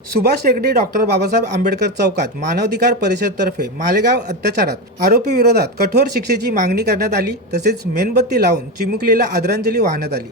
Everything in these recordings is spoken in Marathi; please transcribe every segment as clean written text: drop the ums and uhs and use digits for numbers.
सुभाष टेकडी डॉक्टर बाबासाहेब आंबेडकर चौकात मानवाधिकार परिषदतर्फे मालेगाव अत्याचारात आरोपी विरोधात कठोर शिक्षेची मागणी करण्यात आली। तसेच मेणबत्ती लावून चिमुकलीला आदरांजली वाहण्यात आली।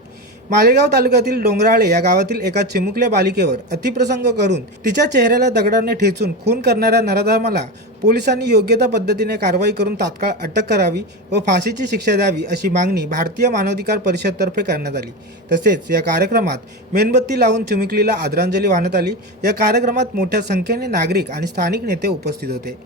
मालेगाव तालुक्यातील डोंगराळे या गावातील एका चिमुकल्या बालिकेवर अतिप्रसंग करून तिच्या चेहऱ्याला दगडाने ठेचून खून करणाऱ्या नराधमाला पोलिसांनी योग्य त्या पद्धतीने कारवाई करून तात्काळ अटक करावी व फाशीची शिक्षा द्यावी अशी मागणी भारतीय मानवाधिकार परिषदतर्फे करण्यात आली। तसेच या कार्यक्रमात मेणबत्ती लावून चिमुकलीला आदरांजली वाहण्यात आली। या कार्यक्रमात मोठ्या संख्येने नागरिक आणि स्थानिक नेते उपस्थित होते।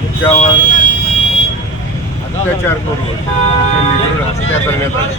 त्याच्यावर अत्याचार करून हत्या करण्यात आली।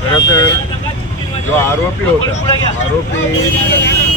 खरं तर जो आरोपी होता, आरोपी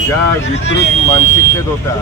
ज्या विकृत मानसिकतेत होता,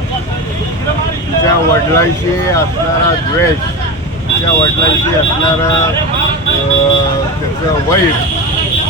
तिच्या वडिलांशी असणारा द्वेष, तिच्या वडिलांशी असणारा त्याचं वैर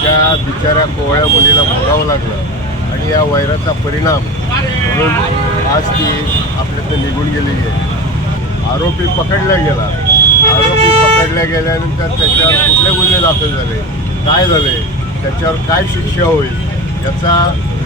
त्या बिचाऱ्या कोवळ्या मुलीला भोगावं लागलं आणि या वैराचा परिणाम म्हणून आज ती आपल्यातून निघून गेलेली आहे। आरोपी पकडला गेला। आरोपी पकडल्या गेल्यानंतर त्याच्यावर कुठले गुन्हे दाखल झाले, काय झाले, त्याच्यावर काय शिक्षा होईल याचा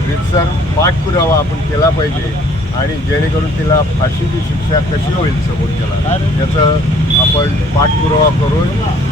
रीतसर पाठपुरावा आपण केला पाहिजे आणि जेणेकरून तिला फाशीची शिक्षा कशी होईल समोरच्याला याचं आपण पाठपुरावा करून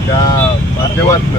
त्या माध्यमातून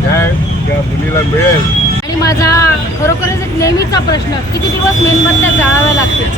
न्याय त्या मुलीला मिळेल। आणि माझा खरोखरच एक नेहमीचा प्रश्न, किती दिवस मेणबत्त्या जाळाव्या लागतील?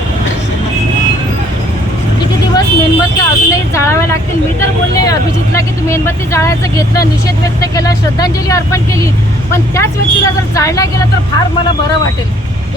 किती दिवस मेणबत्त्या अजूनही जाळाव्या लागतील? मी तर बोलले अभिजितला की तू मेणबत्ती जाळायचं घेतलं, निषेध व्यक्त केला, श्रद्धांजली अर्पण केली, पण त्याच व्यक्तीला जर जाळल्या गेलं तर फार मला बरं वाटेल।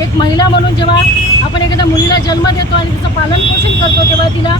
एक महिला म्हणून जेव्हा आपण एखाद्या मुलीला जन्म देतो आणि तिचं पालनपोषण करतो तेव्हा तिला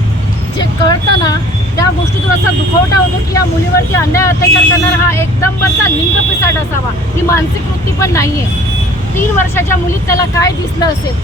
जे कळतं ना त्या गोष्टीतून असा दुखवटा होतो की या मुलीवरती अन्याय अत्याचार करणारा हा एकदम बरचा लिंग पिसाट असावा। ही मानसिक वृत्ती पण नाही आहे। 3 वर्षाच्या मुलीत त्याला काय दिसलं असेल?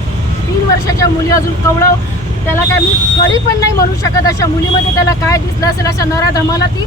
3 वर्षाच्या मुली अजून कवळव, त्याला काय मी कळी पण नाही म्हणू शकत, अशा मुलीमध्ये त्याला काय दिसलं असेल? अशा नराधमाला ती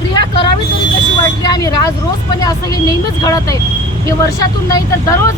क्रिया करावी तरी कशी वाटली? आणि रोजपणे असं हे नेहमीच घडत आहे। हे वर्षातून नाही तर दररोज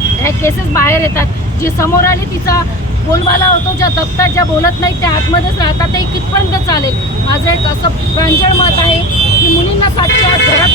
ह्या केसेस बाहेर येतात। जी समोर आली तिचा बोलबाला होतो, ज्या दबतात, ज्या बोलत नाही त्या आतमध्येच राहतात। ते कितपर्यंत चालेल? माझं एक असं प्रांजळ मत आहे की मुलींना सातच्या आत घरात,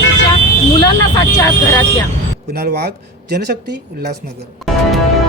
मुलांना सातच्या आत घरात घ्या। कुणाल वाघ, जनशक्ती, उल्हासनगर।